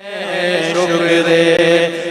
शुक्र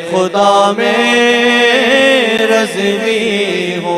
खुदा में रज़वी हो।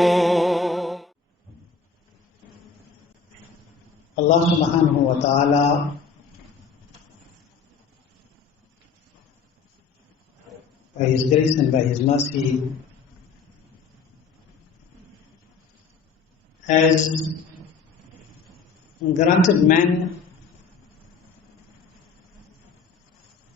Allah subhanahu wa ta'ala by His grace and by His mercy has granted man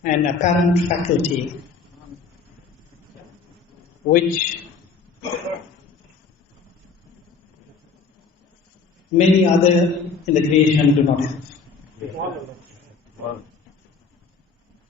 an apparent faculty which many other in the creation do not have.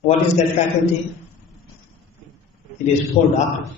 What is that faculty? It is called aql.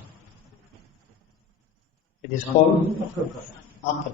It is called aql.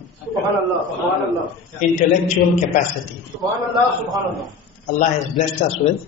Intellectual capacity. Allah has blessed us with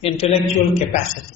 intellectual capacity.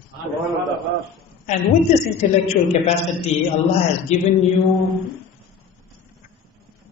And with this intellectual capacity, Allah has given you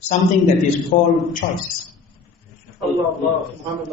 something that is called choice.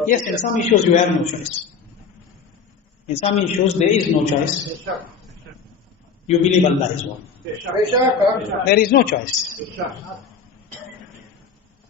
Yes, in some issues you have no choice. In some issues there is no choice. You believe Allah is one. There is no choice.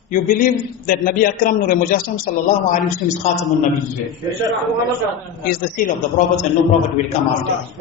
You believe that Nabi Akram Noori Mujassam sallallahu alayhi wa sallam is Khatamun Nabi. He is the seal of the prophets and no prophet will come after him.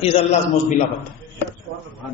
He is Allah's most beloved.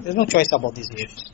There is no choice about these issues.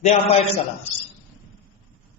There are 5 salahs.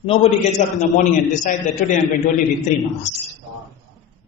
Nobody gets up in the morning and decides that today I'm going to only read 3 namaz.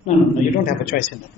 No, you don't have a choice in that.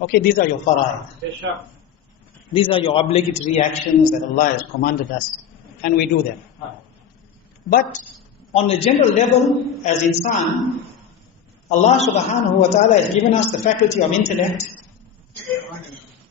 Okay, these are your fara'id. These are your obligatory actions that Allah has commanded us, and we do them. But on a general level, as insan, Allah subhanahu wa ta'ala has given us the faculty of intellect,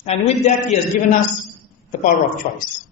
and with that He has given us the power of choice.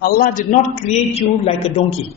Allah did not create you like a donkey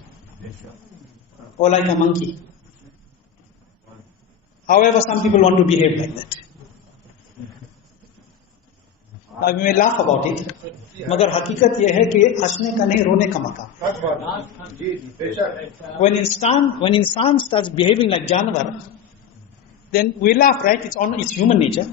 or like a monkey. However, some people want to behave like that. We may laugh about it, magar hakikat ye hai ki hasne ka nahi, rone ka maqam. When insan starts behaving like janwar, then we laugh, right? It's human nature.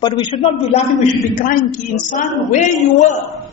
But we should not be laughing, we should be crying ki insan, where you were,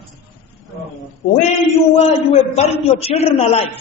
you were burying your children alive.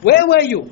Where were you?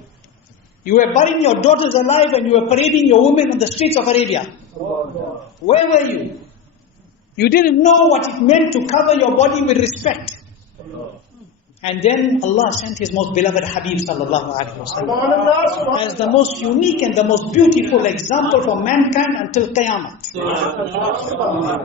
You were burying your daughters alive and you were parading your women on the streets of Arabia. Where were you? You didn't know what it meant to cover your body with respect. And then Allah sent His most beloved Habib sallallahu alaihi wasallam as the most unique and the most beautiful example for mankind until Qiyamah.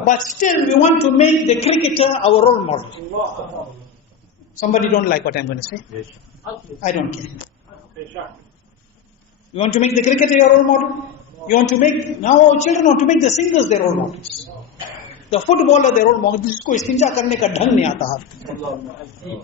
But still we want to make the cricketer our role model. Somebody don't like what I'm going to say? I don't care. You want to make the cricketer your role model? You want to make, now our children want to make the singers their role models. The footballer their role model. Jisko istinja karne ka dhang nahi aata hai.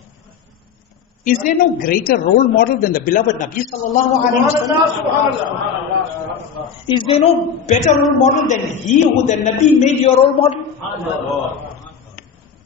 Is there no greater role model than the beloved Nabi sallallahu alaihi wasallam? Is there no better role model than he who the Nabi made your role model?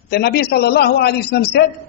The Nabi sallallahu alaihi wasallam said,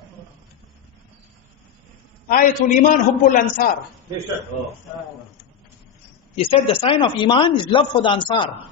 Ayatul Iman Hubbul Ansar. He said the sign of Iman is love for the Ansar.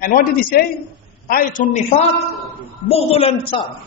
And what did he say? Ayatul Nifaq Bughdul Ansar.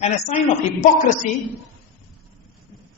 And a sign of hypocrisy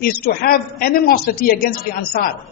is to have animosity against the Ansar.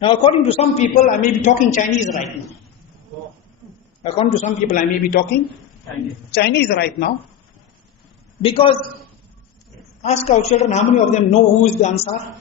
Now according to some people, I may be talking Chinese right now. According to some people, I may be talking Chinese right now. Because ask our children, how many of them know who is the Ansar?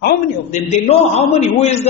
How many of them? They know how many is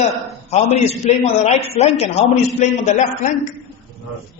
playing on the right flank and how many is playing on the left flank.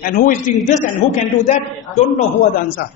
And who is doing this and who can do that. Don't know who are the Ansar.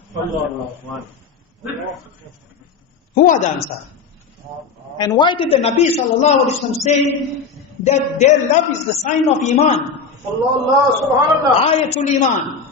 Who are the Ansar? And why did the Nabi sallallahu alaihi wasallam say that their love is the sign of Iman? Ayatul Iman.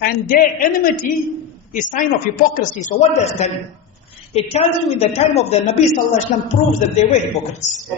And their enmity is sign of hypocrisy. So what does that mean? It tells you in the time of the Nabi sallallahu alaihi wasallam proves that they were hypocrites.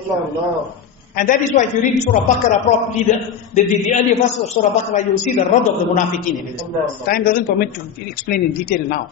And that is why if you read Surah Baqarah properly, the early verse of Surah Baqarah, you will see the rad of the munafiqeen in it. Time doesn't permit to explain in detail now.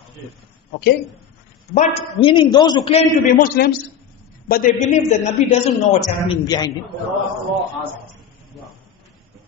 Okay? But meaning those who claim to be Muslims, but they believe that Nabi doesn't know what's happening behind him.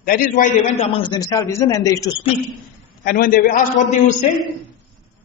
That is why they went amongst themselves, isn't it? And they used to speak. And when they were asked what they would say,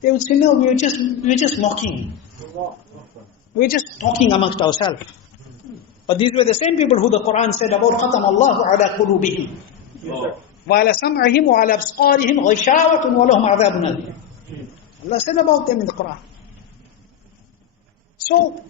they would say, no, we were just mocking. We were just talking amongst ourselves. But these were the same people who the Quran said about خَتَمَ اللَّهُ عَلَى قُلُوبِهِمْ وَعَلَى سَمْعِهِمْ وَعَلَى أَبْصَارِهِمْ غِشَاوَةٌ وَلَهُمْ عَذَابٌ أَلِيمٌ. Allah said about them in the Quran. So,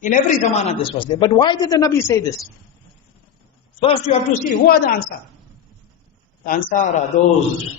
in every zamana this was there. But why did the Nabi say this? First you have to see, who are the Ansar? The Ansar are those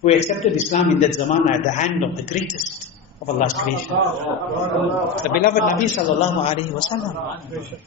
who accepted Islam in that zamana at the hand of the greatest of Allah's creation, the beloved Nabi sallallahu alaihi wasallam.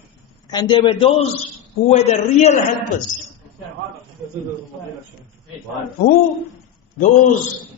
And they were those who were the real helpers. Who? Those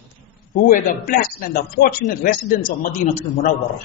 who were the blessed and the fortunate residents of Madinatul Munawwarah.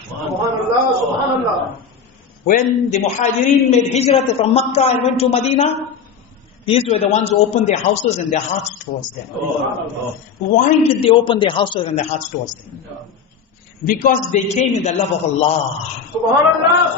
When the Muhajirin made hijrat from Makkah and went to Medina, these were the ones who opened their houses and their hearts towards them. Why did they open their houses and their hearts towards them? Because they came in the love of Allah.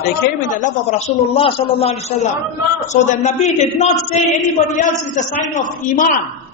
They came in the love of Rasulullah sallallahu alaihi wasallam. So the Nabi did not say anybody else is a sign of Iman.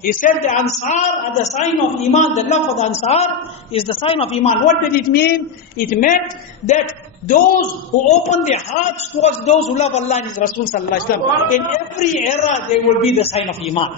He said the Ansar are the sign of Iman. The love for the Ansar is the sign of Iman. What did it mean? It meant that those who open their hearts towards those who love Allah and His Rasul sallallahu alaihi wasallam, in every era they will be the sign of Iman.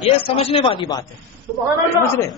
Yes, समझने वाली बात है. समझ रहे?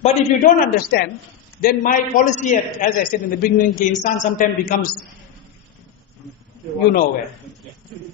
But if you don't understand, then my policy, as I said in the beginning, कि इंसान sometimes becomes, you know where.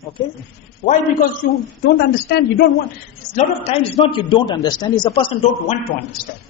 Okay? Why? Because you don't understand. You don't want. A lot of times it's not you don't understand, it's a person don't want to understand.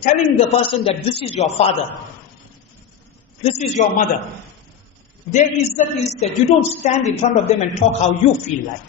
Telling the person that this is your father, this is your mother. There is that you don't stand in front of them and talk how you feel like.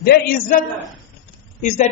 There is that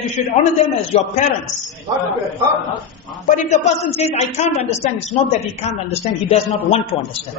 you should honor them as your parents. But if the person says, I can't understand, it's not that he can't understand, he does not want to understand.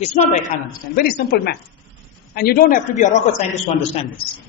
It's not that I can't understand. Very simple math. And you don't have to be a rocket scientist to understand this.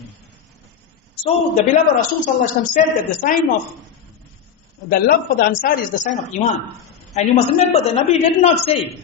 So the beloved Rasul sallallahu alaihi wasallam said that the sign of the love for the Ansar is the sign of Iman. And you must remember the Nabi did not say,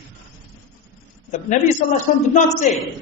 the Nabi sallallahu alaihi wasallam did not say,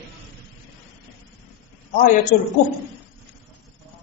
Ayatul Kufr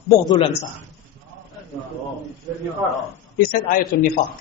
Bughdul Ansar. He said Ayatul Nifaq.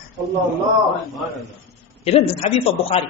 He didn't. This is hadith of Bukhari.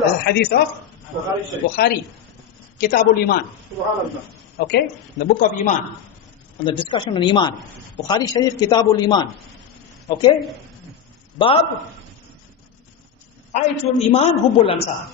This is hadith of Bukhari. Kitabul Iman. Okay? The book of Iman. On the discussion on Iman. Bukhari Sharif, Kitabul Iman. Okay? Bab Ayatul Iman Hubbul Ansar.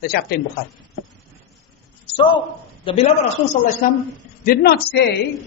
The chapter in Bukhari. So, the beloved Rasul sallallahu alaihi wasallam did not say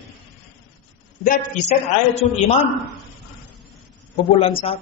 that he said Ayatul Iman Hubbul Ansar.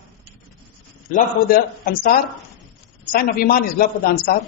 Love for the Ansar. Sign of Iman is love for the Ansar.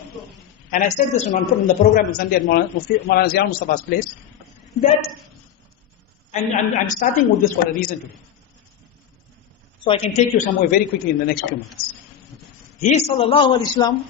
And I said this in the program on Sunday at Maulana Ziyar Mustafa's place, that, and I'm starting with this for a reason today. So I can take you somewhere very quickly in the next few minutes. He sallallahu alaihi wasallam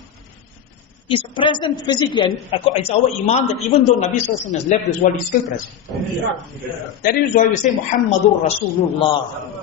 is present physically, and it's our Iman that even though Nabi sallallahu alaihi wasallam has left this world, he's still present. That is why we say Muhammadur Rasulullah.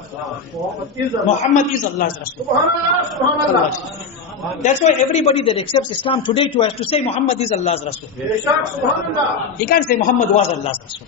Muhammad is Allah's Rasul. That's why everybody that accepts Islam today too has to say Muhammad is Allah's Rasul. He can't say Muhammad was Allah's Rasul.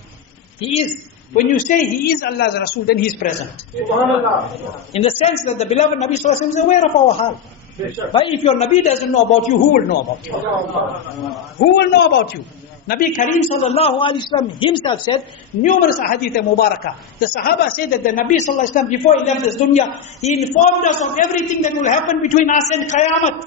He is. When you say he is Allah's Rasul, then he is present. In the sense that the beloved Nabi sallallahu alaihi wasallam is aware of our heart. But if your Nabi doesn't know about you, who will know about you? Who will know about you? Nabi Kareem sallallahu alaihi wasallam himself said, numerous ahadith mubarakah. The Sahaba said that the Nabi sallallahu alaihi wasallam, before he left this dunya, he informed us of everything that will happen between us and Qiyamah.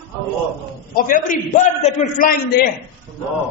Of every bird that will fly in the air.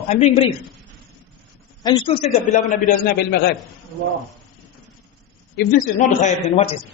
I'm being brief. And you still say the beloved Nabi doesn't have ilm ghaib. If this is not ghaib, then what is it?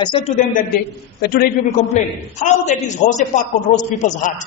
I said to them that day, that today people complain, how that is Hosei Pak controls people's heart?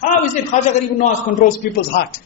How is it Khaja Garib Nawaz controls people's heart?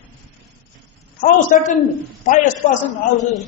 How certain pious person, how do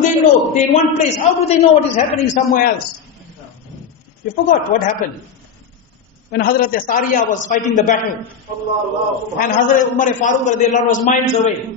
they know? They're in one place, how do they know what is happening somewhere else? You forgot what happened. when Hazrat Sariya was fighting the battle. And Hazrat Umar Farooq radiallahu anhu was miles away.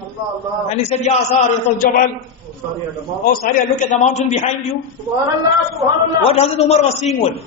And he said, Ya Sariya al-Jabal. Oh Sariya, look at the mountain behind you. What Hazrat Umar was seeing was?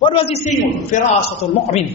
What was he seeing? Firasatul mu'min.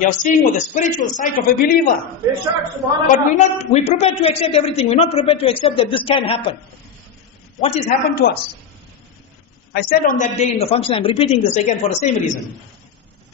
You are seeing with the spiritual sight of a believer. But we're prepared to accept everything. We're not prepared to accept that this can happen. What has happened to us? I said on that day in the function, I'm repeating this again for the same reason.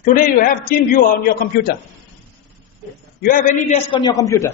Today you have team view on your computer. You have any desk on your computer.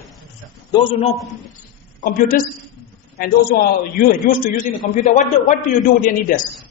Those who know computers and those who are used to using the computer, what do you do with any desk?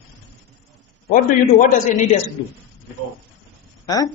What do you do? What does any desk do? Huh?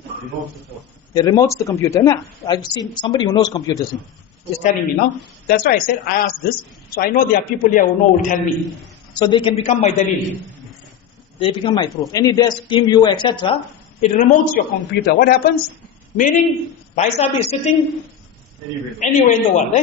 It remotes the computer. Nah, I've seen somebody who knows computers now. Is telling me now. That's why I said I asked this. So I know there are people here who know will tell me. So they can become my dalil. They become my proof. Any desk, team view, etc. It remotes your computer. What happens? Meaning, Bhai Sahib is sitting anywhere in the world.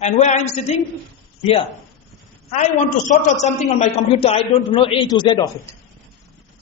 And where I'm sitting? Here. I want to sort out something on my computer. I don't know A to Z of it.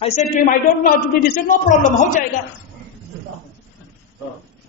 I said to him, I don't know how to do this. He said, no problem. Ho jayega.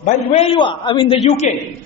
By where you are? I'm in the UK.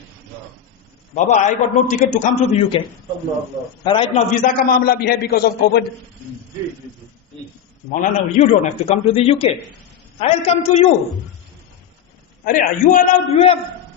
Baba, I got no ticket to come to the UK. Right now, visa ka mamla bhi hai because of COVID. Maulana, you don't have to come to the UK. I'll come to you. Are you allowed? You have.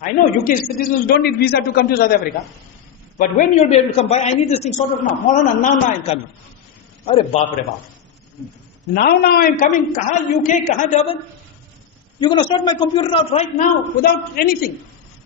I know UK citizens don't need visa to come to South Africa. But when you'll be able to come by, I need this thing sorted now. Maulana, now I'm coming. Are baap re baap. Now I'm coming. Kaha UK, kaha Durban? You're going to sort my computer out right now without anything.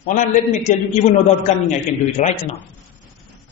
Maulana, let me tell you, even without coming, I can do it right now.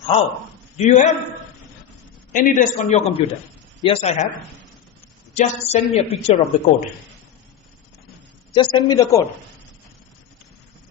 How? Do you have any desk on your computer? Yes, I have. Just send me a picture of the code. Just send me the code.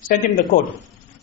Send him the code.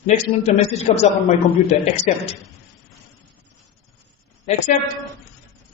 Next minute a message comes up on my computer. Accept. Accept.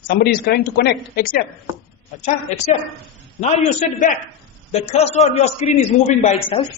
Somebody is trying to connect. Accept. Acha, accept. Now you sit back. The cursor on your screen is moving by itself.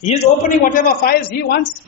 He is opening whatever files he wants.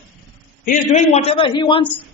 He is doing whatever he wants.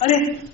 And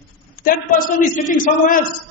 that person is sitting somewhere else.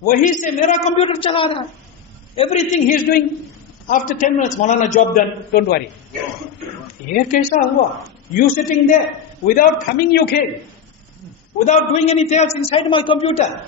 Wahi se mera computer chala raha. Everything he is doing. After 10 minutes, Maulana, job done. Don't worry. Ye kaisa hua? You sitting there. Without coming you came. Without doing anything else inside my computer.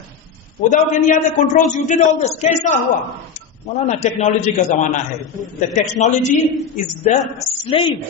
Without any other controls, you did all this. Kaisa hua? Maulana, technology ka zamana hai. The technology is the slave.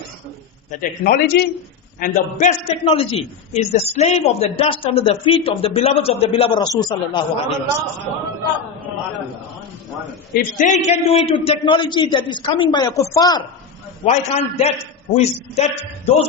The technology and the best technology is the slave of the dust under the feet of the beloveds of the beloved Rasul sallallahu alaihi wasallam. If they can do it with technology that is coming by a kuffar, why can't those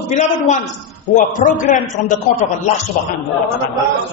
beloved ones who are programmed from the court of Allah subhanahu wa ta'ala?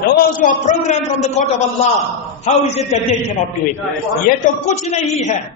Those who are programmed from the court of Allah, how is it that they cannot do it? Ye to kuch nahi hai.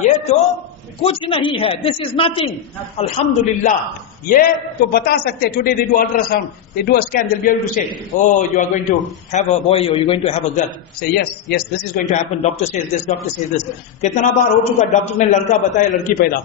Ye to kuch nahi hai. This is nothing. Alhamdulillah. Ye to bata sakte. Today they do ultrasound. They do a scan. They'll be able to say, oh, you are going to have a boy or you're going to have a girl. Say, yes, this is going to happen. Doctor says this, doctor says this. Kitna baar ho chuka, doctor ne ladka bataya, ladki paida.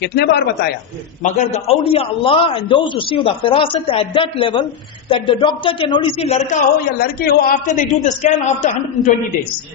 Kitne baar bataya. Magar the awliya Allah and those who see the firasat at that level, that the doctor can only see ladka ho ya ladki ho after they do the scan after 120 days.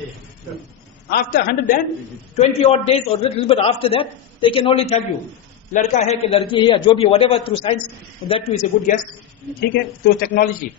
After 120 odd days or a little bit after that, they can only tell you. Ladka hai ki ladki hai, jo bhi, whatever through science, that too is a good guess. ठीक है, through technology.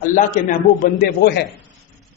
Allah ke mehboob bande wo hai.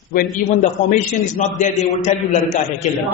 When even the formation is not there, they will tell you ladka hai ki ladki hai.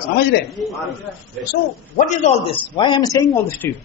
Samajh rahe? So, what is all this? Why am I saying all this to you?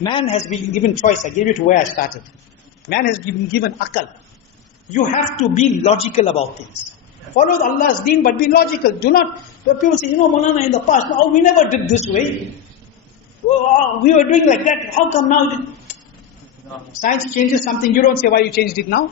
Man has been given choice. I gave you to where I started. Man has been given akal. You have to be logical about things. Follow Allah's deen, but be logical. Do not, the people say, Maulana, in the past, we never did this way. We were doing like that. How come now? Science changes something. You don't say why you changed it now.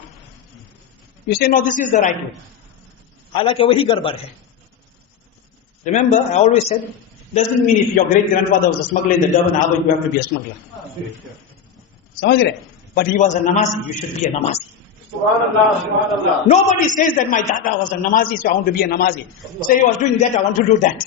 You say, no, this is the right way. Halaki wahi garbar hai. Remember, I always said, doesn't mean if your great-grandfather was a smuggler in the Durban Harbour, you have to be a smuggler. Samajh rahe? But he was a namazi. You should be a namazi. Nobody says that my dada was a namazi, so I want to be a namazi. Say he was doing that, I want to do that.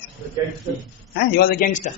He was a gangster.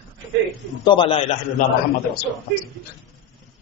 Toba la ilaha illallah Muhammad Rasulullah.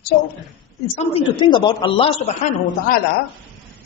So, it's something to think about. Allah subhanahu wa ta'ala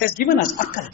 has given us akal.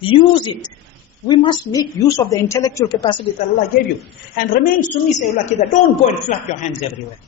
Use it. We must make use of the intellectual capacity that Allah gave you. And remain Sunni Sayyidullah Kida. Don't go and flap your hands everywhere.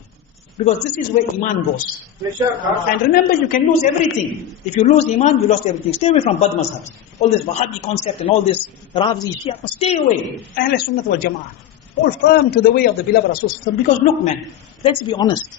Because this is where Iman goes. And remember, you can lose everything. If you lose Iman, you lost everything. Stay away from Bad Mazhabs. All this Wahhabi concept and all this Razvi, Shia. Stay away. Ahl Sunnah wal Jama'ah. Hold firm to the way of the beloved Rasul. Because look man, let's be honest.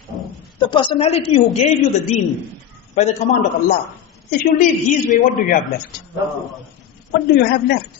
The personality who gave you the deen by the command of Allah, if you leave his way, what do you have left? What do you have left?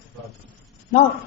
Now,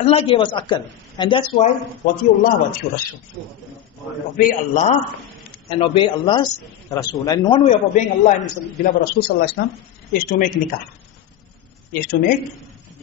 Allah gave us akal. And that's why, wati'ullah wati'ur Rasul. Obey Allah and obey Allah's Rasul. And one way of obeying Allah and His beloved Rasul sallallahu alaihi wasallam is to make nikah. Is to make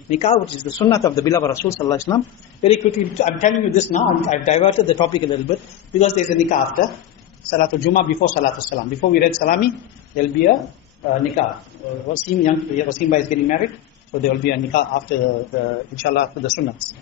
nikah, which is the sunnah of the beloved Rasul sallallahu alaihi wasallam. Very quickly, I'm telling you this now, I've diverted the topic a little bit, because there's a nikah after Salatul Jummah, before Salatul Salam. Before we read Salami, there'll be a nikah. Wasim Bhai is getting married, so there will be a nikah after inshallah, after the sunnahs.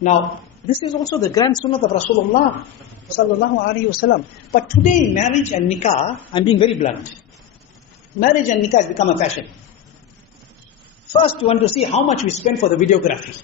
Now, this is also the grand sunnah of Rasulullah sallallahu alaihi wasallam. But today, marriage and nikah, I'm being very blunt. Marriage and nikah has become a fashion. First, you want to see how much we spend for the videography.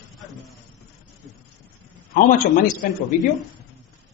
How much of money spent for video?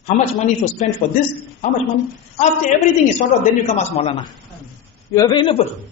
How much money was spent for this? How much money? After everything is sorted out, then you come ask Maulana. You're available.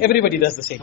Everybody does the same.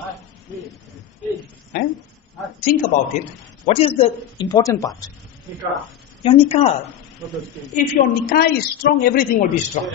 Think about it. What is the important part? Nikah. Your nikah. If your nikah is strong, everything will be strong.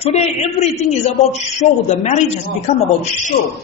Today, everything is about show. The marriage has become about show.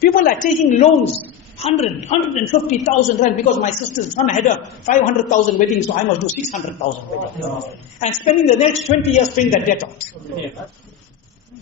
People are taking loans, 150,000 rand, because my sister's son had a 500,000 wedding, so I must do 600,000 wedding. And spending the next 20 years paying that debt out.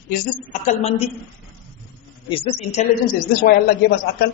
Is this akal mandi? Is this intelligence? Is this why Allah gave us akal?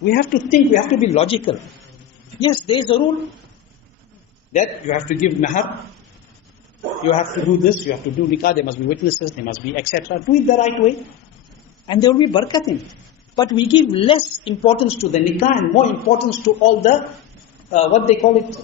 We have to think, we have to be logical. Yes, there is a rule that you have to give mahar, you have to do this, you have to do nikah, there must be witnesses, there must be etc. Do it the right way, and there will be barakat in it. But we give less importance to the nikah and more importance to all the, what they call it,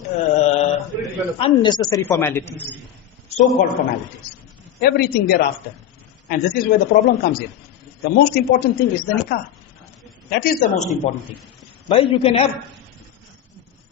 unnecessary formalities, so-called formalities. Everything thereafter. And this is where the problem comes in. The most important thing is the nikah. That is the most important thing. But you can have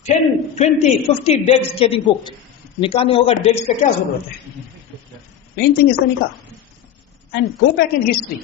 10, 20, 50 dates getting cooked. Nikah nahi hoga, dates ka kya zarurat hai? Main thing is the nikah. And go back in history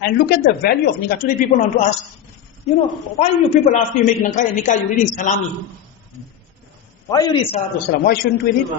and look at the value of nikah. Today people want to ask, why you people after you make nikah, you're reading salami? Why you read salatu salam? Why shouldn't we read it?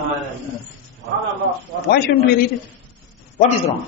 Why shouldn't we read it? What is wrong?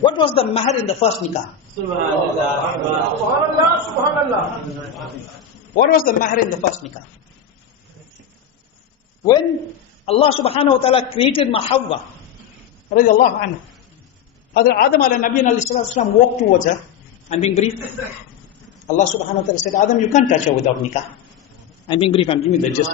What was the mahar in the first nikah? What was the mahar in the first nikah? When Allah subhanahu wa ta'ala created Mahawwa, radiallahu anha, Hazrat Adam alayhi nabi alayhi salatu walked towards her. I'm being brief. Allah subhanahu wa ta'ala said, Adam, you can't touch her without nikah. I'm being brief, I'm giving you the gist.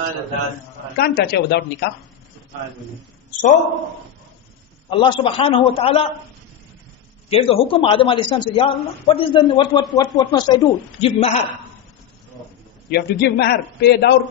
Can't touch her without nikah. So, Allah subhanahu wa ta'ala gave the hukum. Adam alayhi salam said, Ya Allah, what must I do? Give mahar. You have to give mahar, pay a dowry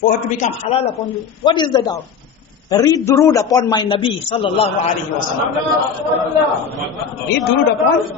for her to become halal upon you. What is the dowry? Read durood upon my Nabi sallallahu alaihi wasallam. Read durood upon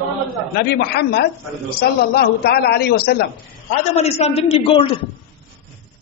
Nabi Muhammad sallallahu ta'ala alaihi wasallam. Adam alayhi salam didn't give gold.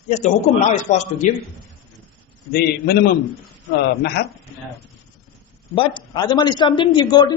Yes, the hukum now is forced to give the minimum mahar. But Adam alayhi salam didn't give gold.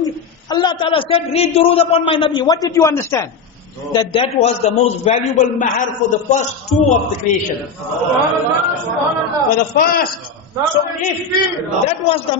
Allah ta'ala said, read durood upon my Nabi. What did you understand? That was the most valuable mahar for the first two of the creation. For the first. So if that was the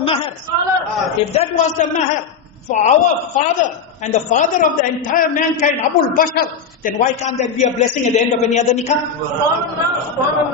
mahar, for our father and the father of the entire mankind, Abul Bashar, then why can't there be a blessing at the end of any other nikah?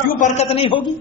Kyun barakat nahi hogi?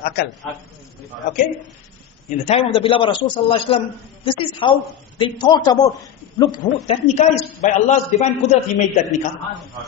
Akal. Okay? In the time of the beloved Rasul sallallahu alaihi wasallam, this is how they thought about. Look, that nikah is by Allah's divine qudrat. He made that nikah.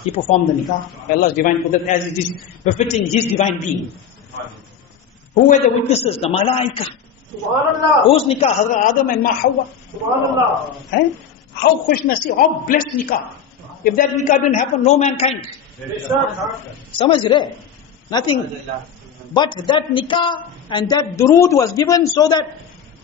He performed the nikah by Allah's divine qudrat as it is befitting His divine being. Who were the witnesses? The malaika. Whose nikah? Hazrat Adam and Ma Hawwa. How khush nasib, how blessed nikah. If that nikah didn't happen, no mankind. Samajh rahe? Nothing. But that nikah and that durood was given so that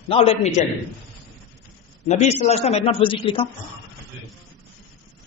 Now let me tell you. Nabi sallallahu alaihi wasallam had not physically come.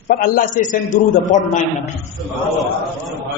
But Allah says, send durood upon my Nabi.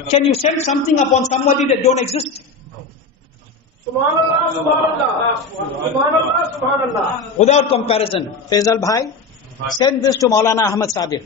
Can you send something upon somebody that don't exist? Subhanallah, Subhanallah, Subhanallah, Subhanallah. Without comparison, Faisal Bhai, send this to Maulana Ahmad Sabir.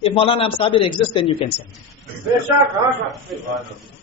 If Maulana Ahmad Sabir exists, then you can send.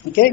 Okay?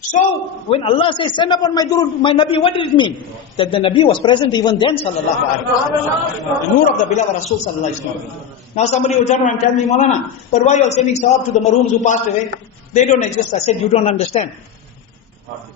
So, when Allah says, send upon my durood, my Nabi, what did it mean? That the Nabi was present even then, sallallahu alaihi wasallam. The nur of the beloved Rasul, sallallahu alaihi wasallam. Now somebody will turn around and tell me, Maulana, but why you are sending sawab to the marhooms who passed away? They don't exist. I said, you don't understand.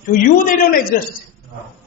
To you, they don't exist.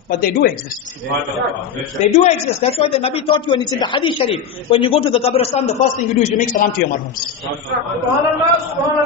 But they do exist. They do exist. That's why the Nabi taught you, and it's in the Hadith Sharif. When you go to the Qabristan, the first thing you do is you make salam to your marhooms.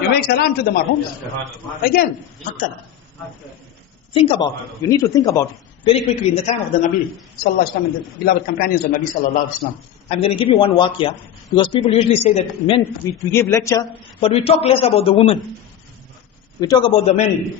You make salam to the marhooms. Again, haqqan. Think about it. You need to think about it. Very quickly, in the time of the Nabi sallallahu alaihi wasallam and the beloved companions of Nabi sallallahu alaihi wasallam, I'm going to give you one waqia, because people usually say that men, we give lecture, but we talk less about the women. We talk about the men.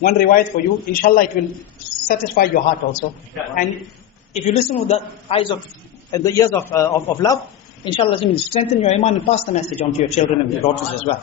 One riwayat for you, inshallah it will satisfy your heart also. And if you listen with the eyes of, the ears of love, inshallah it will strengthen your iman and pass the message on to your children and your daughters as well.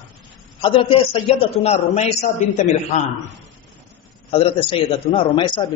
Hazrat Sayyidatuna Rumaysa bint Milhan. Hazrat Sayyidatuna Rumaysa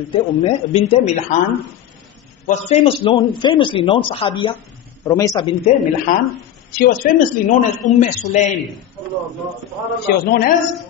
bint Milhan was famously known Sahabiya, Rumaysa bint Milhan. She was famously known as Sulaim. She was known as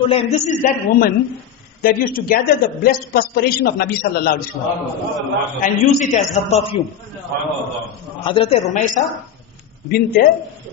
Sulaim. This is that woman that used to gather the blessed perspiration of Nabi sallallahu alaihi wasallam and use it as her perfume. Hazrat Rumaysa bint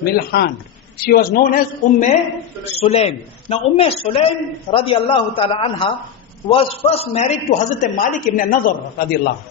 Milhan. She was known as Sulaim. Now Sulaim radiyallahu ta'ala anha was first married to Hazrat Malik ibn Nadhr radiyallahu.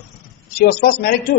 She was first married to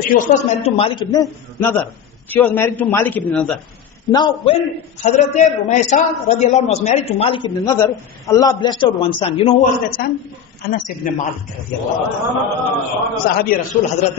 Malik ibn Nadhr. She was married to Malik ibn Nadhr. Now, when Hazrat Rumaysa radiallahu anha was married to Malik ibn Nadhr, Allah blessed her with one son. You know who was that son? Anas ibn Malik radiallahu anhu. Sahabi Rasul Hazrat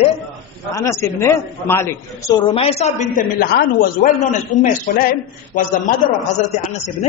Anas ibn Malik. So Rumaysa bint Milhan, who was well known as Sulaim, was the mother of Hazrat Anas ibn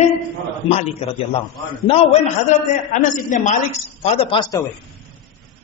Malik radiallahu anhu. Now, when Hazrat Anas ibn Malik's father passed away,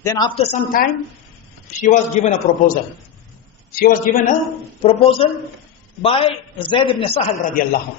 then after some time, she was given a proposal. She was given a proposal by Zayd ibn Sahal radiallahu anhu.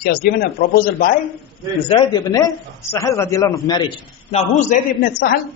She was given a proposal by Zayd ibn Sahal radiallahu anhu of marriage. Now who's Zayd ibn Sahal?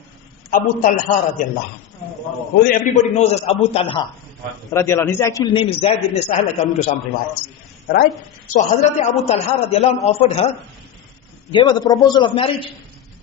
Abu Talha radiallahu anhu. Who everybody knows as Abu Talha radiallahu anhu. His actual name is Zayd ibn Sahal according to some riwayats. Right? So Hazrat Abu Talha radiallahu anhu offered her, gave her the proposal of marriage.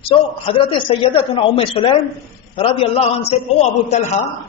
So Hazrat Sayyidatuna Sulaim radiallahu anhu said, oh Abu Talha,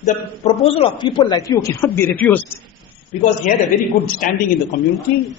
the proposal of people like you cannot be refused, because he had a very good standing in the community.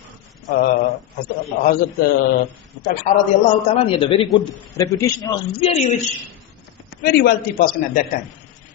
Hazrat Talha radiallahu ta'ala, he had a very good reputation. He was very rich, very wealthy person at that time.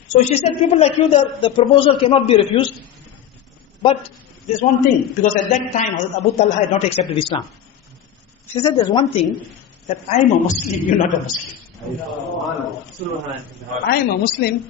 So she said, people like you, the proposal cannot be refused. But there's one thing, because at that time Hazrat Abu Talha had not accepted Islam. She said, there's one thing, that I am a Muslim, you're not a Muslim. I am a Muslim,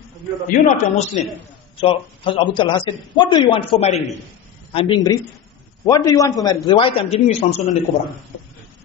you're not a Muslim. So Abu Talha said, what do you want for marrying me? I'm being brief. What do you want for marrying me? The riwayat I'm giving you is from Sunan al-Kubra.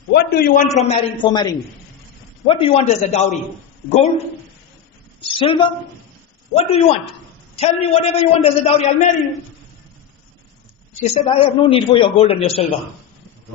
What do you want for marrying me? What do you want as a dowry? Gold? Silver? What do you want? Tell me whatever you want as a dowry, I'll marry you. She said, I have no need for your gold and your silver. She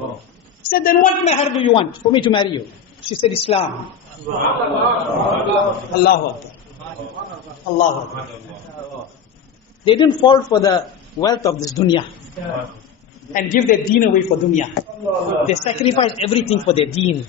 said, then what mahar do you want for me to marry you? She said, Islam. Allahu Akbar. Allahu Akbar. They didn't fall for the wealth of this dunya and give their deen away for dunya. They sacrificed everything for their deen.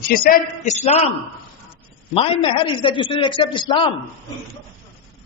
She said, Islam. My mahar is that you should accept Islam.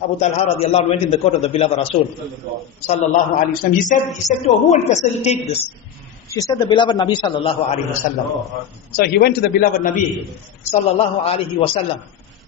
Abu Talha radiallahu anhu went in the court of the beloved Rasul sallallahu alaihi wasallam. He said to her, who will facilitate this? She said, the beloved Nabi sallallahu alaihi wasallam. So he went to the beloved Nabi sallallahu alaihi wasallam.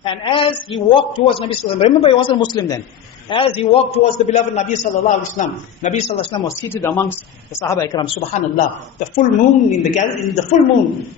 And as he walked towards Nabi sallallahu alaihi wasallam, remember he wasn't a Muslim then. As he walked towards the beloved Nabi sallallahu alaihi wasallam, Nabi sallallahu alaihi wasallam was seated amongst the Sahaba Ikram. Subhanallah, the full moon in the full moon,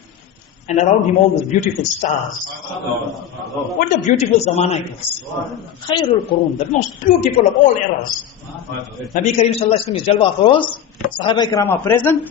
and around him all those beautiful stars. What a beautiful zamana it was. Khairul Qurun, the most beautiful of all eras. Nabi Karim sallallahu alaihi wasallam is Jalwa Feroz, Sahaba Ikram are present,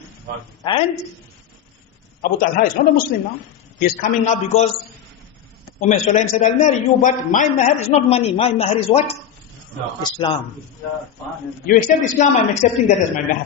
and Abu Talha is not a Muslim now. He is coming up because Sulaim said, I'll marry you, but my mahar is not money. My mahar is what? Islam. You accept Islam, I'm accepting that as my mahar.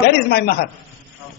That is my mahar.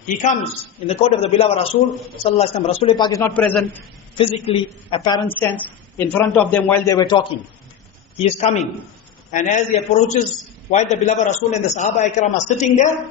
He comes in the court of the beloved Rasul Sallallahu Alaihi Wasallam. Rasul Pak is not present physically, apparent sense, in front of them while they were talking. He is coming. And as he approaches, while the beloved Rasul and the Sahaba Ikram are sitting there,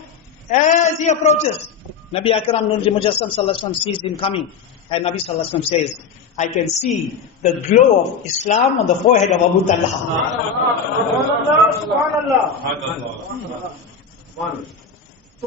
as he approaches, Nabi Akram Nur Mujassam Sallallahu Alaihi Wasallam sees him coming. And Nabi Sallallahu Alaihi Wasallam says, I can see the glow of Islam on the forehead of Abu Talha.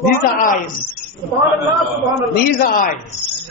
These are eyes. These are eyes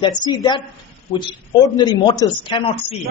that see that which ordinary mortals cannot see.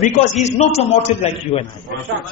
Because he is not a mortal like you and I.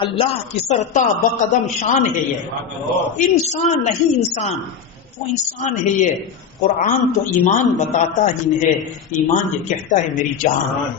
Allah ki sarta baqadam shan hai ye. Insan nahi insan. वो इंसान है ये कुरान तो ईमान बताता ही है ईमान ये कहता है मेरी जान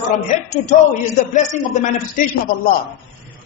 from head to toe he is the blessing of the manifestation of Allah,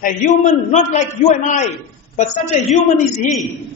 a human not like you and I, but such a human is he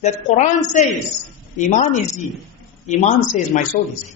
that Quran says Iman is he, Iman says my soul is he.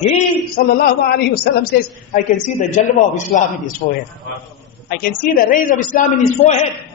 He sallallahu alaihi wasallam says I can see the jalwa of Islam in his forehead, I can see the rays of Islam in his forehead.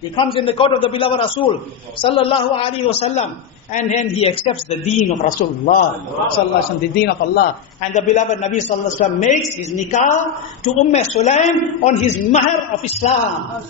He comes in the court of the beloved Rasul Sallallahu Alaihi Wasallam, and then he accepts the deen of Rasulullah Sallallahu Alaihi Wasallam, the deen of Allah. And the beloved Nabi Sallallahu Alaihi Wasallam makes his nikah to Sulaim on his mahar of Islam,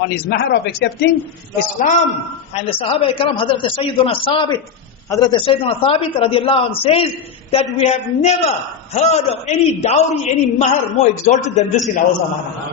on his mahar of accepting Islam. And the Sahaba Ikram, Hazrat Sayyiduna Thabit radiallahu anh says that we have never heard of any dowry, any mahar more exalted than this in our zamana.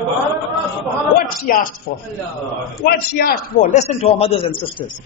What she asked for. What she asked for. Listen to our mothers and sisters.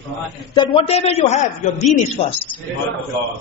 That whatever you have, your deen is first.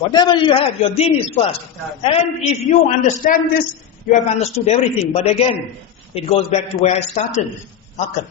Whatever you have, your deen is first. And if you understand this, you have understood everything. But again, it goes back to where I started. Aql.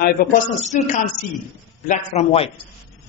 If a person still can't see black from white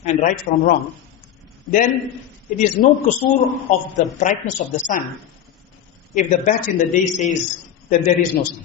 and right from wrong, then it is no qusur of the brightness of the sun if the bat in the day says that there is no sun.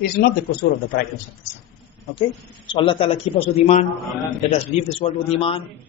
It is not the qusur of the brightness of the sun. Okay? So Allah Ta'ala keep us with Iman. Let us leave this world with Iman.